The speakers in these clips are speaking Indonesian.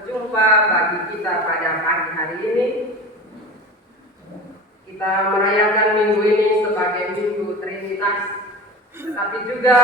berjumpa bagi kita pada pagi hari ini. Kita merayakan minggu ini sebagai Minggu Trinitas, tetapi juga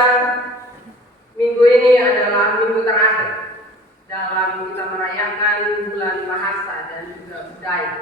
minggu ini adalah minggu terakhir dalam kita merayakan bulan bahasa dan juga budaya.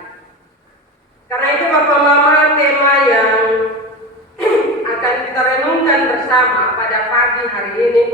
Karena itu Bapak Mama, tema yang akan kita renungkan bersama pada pagi hari ini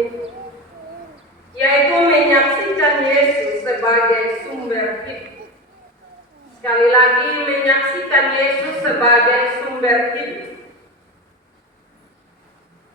yaitu menyaksikan Yesus sebagai sumber hidup. Sekali lagi, menyaksikan Yesus sebagai sumber hidup.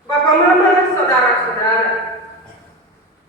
Bapak Mama, saudara-saudara,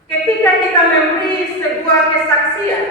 ketika kita memberi sebuah kesaksian,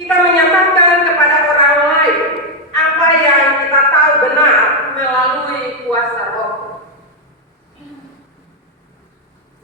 kita menyatakan kepada orang lain apa yang kita tahu benar melalui kuasa Roh.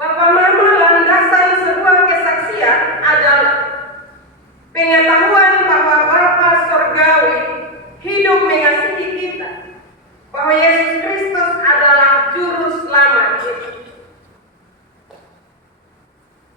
Bapak Mama, landasan sebuah kesaksian adalah pengetahuan bahwa Bapa Surgawi hidup mengasihi kita, bahwa Yesus Kristus adalah juru selamat kita.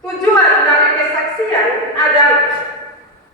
Tujuan dari kesaksian adalah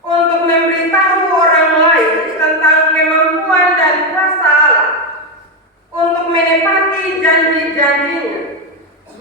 untuk memberitahu orang lain tentang kemampuan dan kuasa Allah untuk menepati janji-janjinya,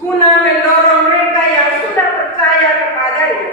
guna mendorong mereka yang sudah percaya kepadanya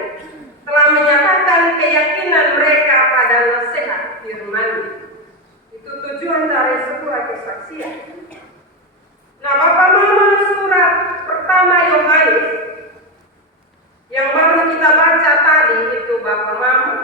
telah menyatakan keyakinan mereka pada nasihat firman-Nya. Itu tujuan dari sebuah kesaksian. Nah, Bapak Mama, surat pertama Yohanes yang baru kita baca tadi itu Bapak Mama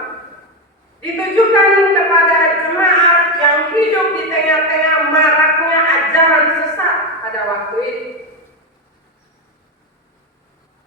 ditujukan kepada jemaat yang hidup di tengah-tengah maraknya ajaran sesat pada waktu itu,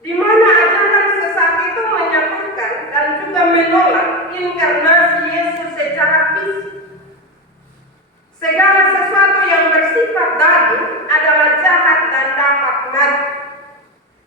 di mana ajaran sesat itu menyatakan dan juga menolak inkarnasi Yesus secara fisik. Segala sesuatu yang bersifat daging adalah jahat dan dapat mati,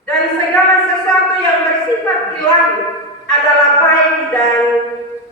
dan segala sesuatu yang bersifat ilahi adalah baik dan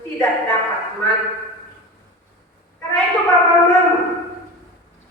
tidak dapat mati. Karena itu Bapak Mama,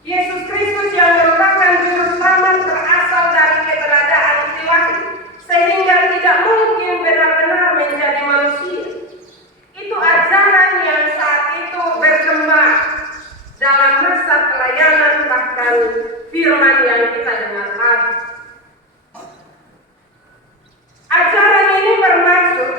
Yesus Kristus yang merupakan juru selamat berasal dari keberadaan ilahi, sehingga tidak mungkin benar-benar menjadi manusia. Itu ajaran yang saat itu berkembang dalam masa pelayanan, bahkan firman yang kita dengar tadi. Ajaran ini bermaksud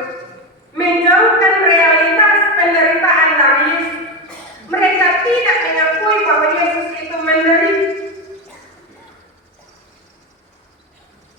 menjauhkan realitas penderitaan dari Yesus. Mereka tidak mengakui bahwa Yesus itu menderita.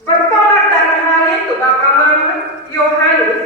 Bertolak dari hal itu, Bapak Mama, Yohanes,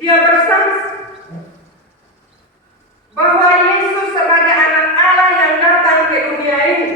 dia bersaksi bahwa Yesus sebagai anak Allah yang datang ke dunia ini.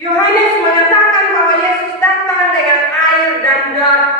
Yohanes mengatakan bahwa Yesus datang dengan air dan darah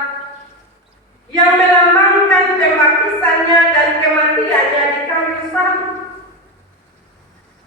yang melambangkan pembaptisannya dan kematiannya di kayu salib.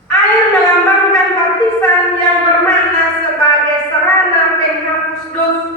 Air melambangkan baptisan yang bermakna sebagai sarana penghapus dosa,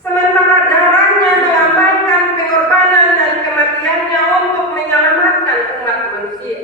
sementara darahnya melambangkan pengorbanan dan kematiannya untuk menyelamatkan umat manusia.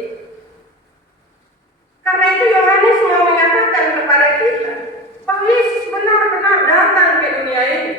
Karena itu Yohanes mau mengatakan kepada kita bahwa Yesus benar-benar datang ke dunia ini.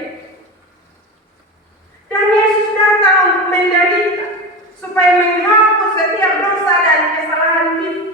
Dan Yesus datang untuk menderita supaya menghapus setiap dosa dan kesalahan kita.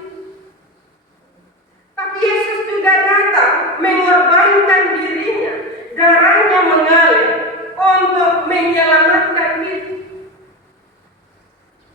Tapi Yesus juga datang mengorbankan dirinya, darahnya mengalir untuk menyelamatkan kita.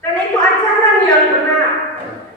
Dan itu ajaran yang benar.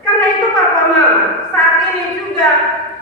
Karena itu Bapak Mama, saat ini juga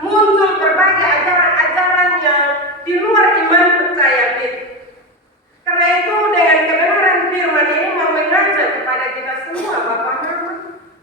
muncul berbagai ajaran-ajaran yang di luar iman percaya kita. Karena itu dengan kebenaran firman ini mau mengajak kepada kita semua, Bapak Mama,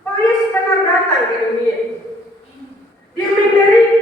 bahwa Yesus benar datang di dunia. Dia menderita,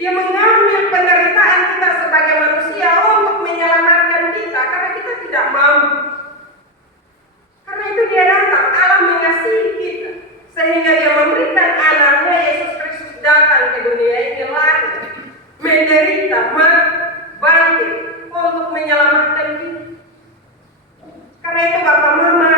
dia mengambil penderitaan kita sebagai manusia untuk menyelamatkan kita, karena kita tidak mampu. Karena itu dia datang, Allah mengasihi kita, sehingga dia memberikan anaknya Yesus Kristus datang ke dunia ini lagi, menderita, mati, bangkit untuk menyelamatkan kita. Karena itu Bapak Mama,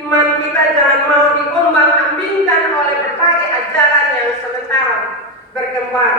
iman kita jangan mau diombang-ambingkan oleh berbagai ajaran yang sementara berkembang.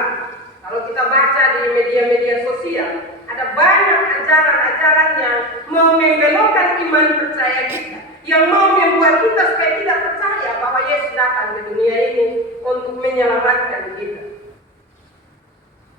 Kalau kita baca di media-media sosial, ada banyak ajaran-ajaran yang mau membelokkan iman percaya kita, yang mau membuat kita supaya tidak percaya bahwa Yesus datang ke dunia ini untuk menyelamatkan kita.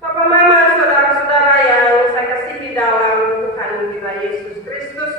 Bapak, Mama, saudara-saudara yang saya kasihi dalam Tuhan kita Yesus Kristus,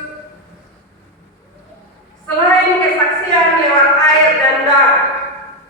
selain kesaksian lewat air dan darah,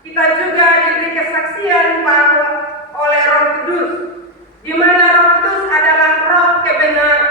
kita juga diberi kesaksian bahwa oleh Roh Kudus, di mana Roh Kudus adalah Roh kebenaran.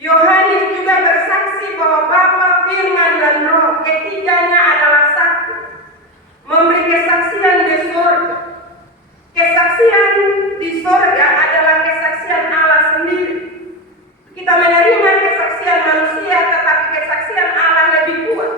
Yohanes juga bersaksi bahwa Bapa, Firman, dan Roh ketiganya adalah satu, memberi kesaksian di surga. Kesaksian di surga adalah kesaksian Allah sendiri. Kita menerima kesaksian manusia, tetapi kesaksian Allah lebih kuat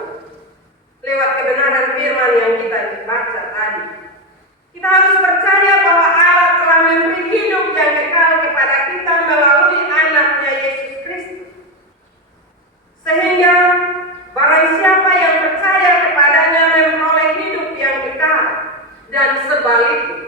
lewat kebenaran firman yang kita baca tadi. Kita harus percaya bahwa Allah telah memberi hidup yang kekal kepada kita melalui anaknya Yesus Kristus. Sehingga barang siapa yang percaya kepadanya memperoleh hidup yang kekal, dan sebaliknya,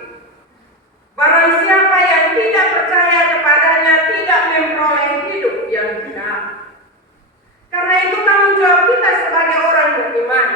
barang siapa yang tidak percaya kepadanya tidak memperoleh hidup yang kekal. Karena itu tanggung jawab kita sebagai orang beriman.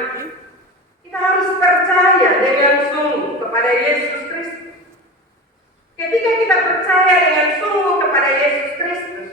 Kita harus percaya dengan sungguh kepada Yesus Kristus. Ketika kita percaya dengan sungguh kepada Yesus Kristus,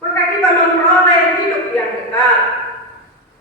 maka kita memperoleh hidup yang kekal.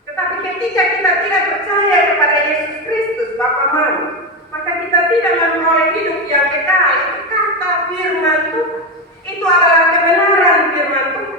Tetapi ketika kita tidak percaya kepada Yesus Kristus, Bapak Mama, maka kita tidak memperoleh hidup yang kekal. Itu kata firman Tuhan. Itu adalah kebenaran firman Tuhan.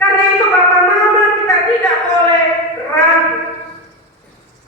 Karena itu Bapak Mama, kita tidak boleh ragu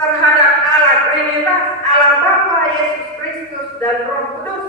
terhadap Allah Trinitas, Allah Bapa, Yesus Kristus, dan Roh Kudus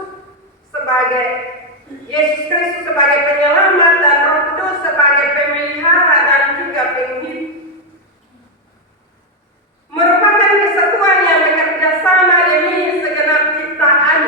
sebagai Yesus Kristus sebagai penyelamat dan Roh Kudus sebagai pemelihara dan juga penghidup. Merupakan kesatuan yang bekerja sama demi segenap ciptaan.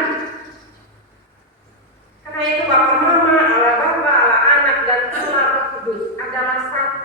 Karena itu Bapak Mama, Allah Bapa, Allah Anak, dan Allah Roh Kudus adalah satu.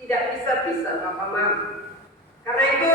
Tidak bisa-bisa Bapak Mama. Karena itu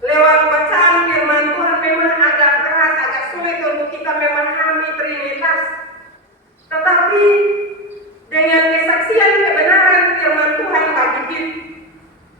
lewat bacaan firman Tuhan memang agak berat, agak sulit untuk kita memahami Trinitas. Tetapi dengan kesaksian kebenaran firman Tuhan bagi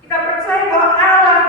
kita percaya bahwa Allah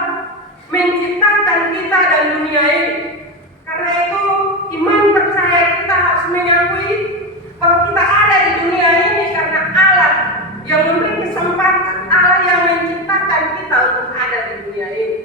menciptakan kita dan dunia ini. Karena itu iman percaya kita harus mengakui bahwa kita ada di dunia ini karena Allah yang memberi kesempatan, Allah yang menciptakan kita untuk ada di dunia ini.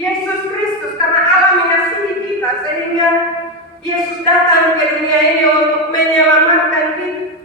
Yesus Kristus, karena Allah mengasihi kita sehingga Yesus datang ke dunia ini untuk menyelamatkan kita.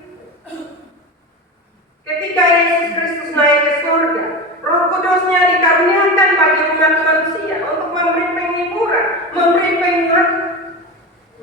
Ketika Yesus Kristus naik ke surga, Roh Kudusnya dikaruniakan bagi umat manusia untuk memberi penghiburan, memberi pengingat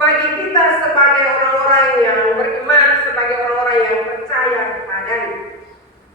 bagi kita sebagai orang-orang yang beriman, sebagai orang-orang yang percaya kepadanya.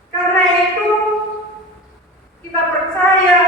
Karena itu kita percaya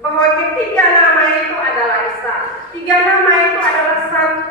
bahwa ketiga nama itu adalah Esa. Tiga nama itu adalah satu.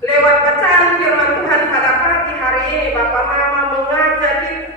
Lewat bacaan firman Tuhan pada pagi hari ini, Bapak Mama mengajak kita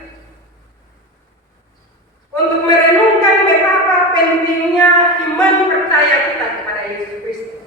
untuk merenungkan betapa pentingnya iman percaya kita kepada Yesus Kristus.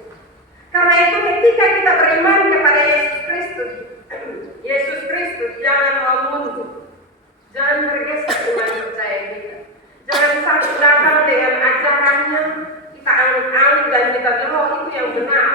Karena itu ketika kita beriman kepada Yesus Kristus, jangan mau mundur, jangan bergeser iman percaya kita. Jangan satu datang dengan ajarannya, kita anggap dan kita bilang oh itu yang benar.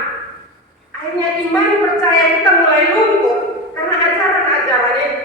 Akhirnya iman percaya kita mulai luntur karena ajaran-ajaran itu.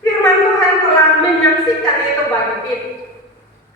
Firman Tuhan telah menyaksikan itu bagi kita.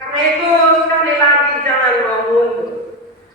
Karena itu sekali lagi jangan mau mundur.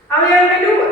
Hal yang kedua,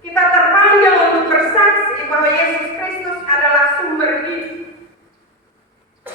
kita terpanggil untuk bersaksi bahwa Yesus Kristus adalah sumber hidup.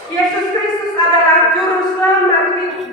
Yesus Kristus adalah juru selamat kita.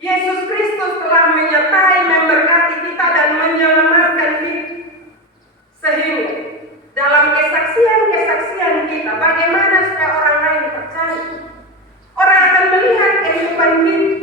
Yesus Kristus telah menyertai, memberkati kita dan menyelamatkan kita. Sehingga dalam kesaksian-kesaksian kita, bagaimana supaya orang lain percaya? Orang akan melihat kehidupan kita.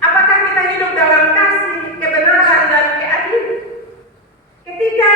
Apakah kita hidup dalam kasih, kebenaran, dan keadilan? Ketika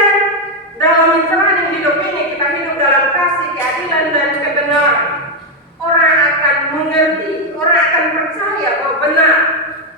dalam menjalani hidup ini kita hidup dalam kasih, keadilan, dan kebenaran, orang akan mengerti, orang akan percaya bahwa benar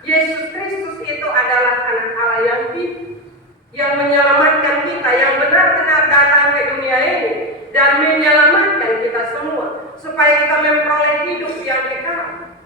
Yesus Kristus itu adalah anak Allah yang hidup. yang menyelamatkan kita, yang benar-benar datang ke dunia ini dan menyelamatkan kita semua supaya kita memperoleh hidup yang kekal.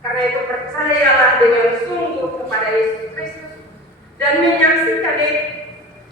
Karena itu percayalah dengan sungguh kepada Yesus Kristus dan menyaksikan itu.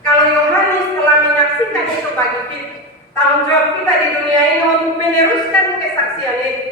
Kalau Yohanes telah menyaksikan itu bagi kita, tanggung jawab kita di dunia ini untuk meneruskan kesaksian itu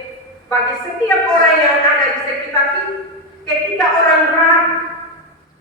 bagi setiap orang yang ada di sekitar kita. Ketika orang ragu,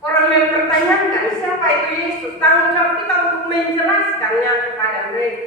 orang mempertanyakan siapa itu Yesus, tanggung jawab kita untuk menjelaskannya kepada mereka.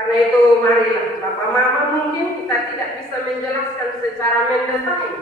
Karena itu marilah Bapak Mama, mungkin kita tidak bisa menjelaskan secara mendetail,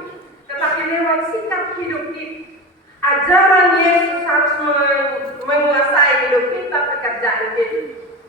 tetapi lewat sikap hidup kita, ajaran Yesus harus menguasai hidup kita, pekerjaan kita.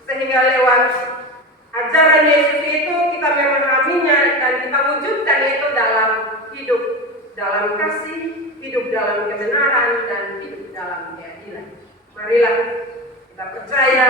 Sehingga lewat ajaran Yesus itu kita memahaminya dan kita wujudkan itu dalam hidup, dalam kasih, hidup dalam kebenaran, dan hidup dalam keadilan. Marilah kita percaya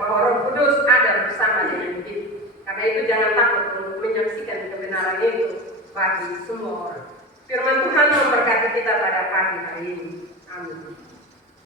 bahwa Roh Kudus ada bersama dengan kita. Karena itu jangan takut untuk menyaksikan kebenaran itu bagi semua orang. Firman Tuhan memberkati kita pada pagi hari ini. Amin.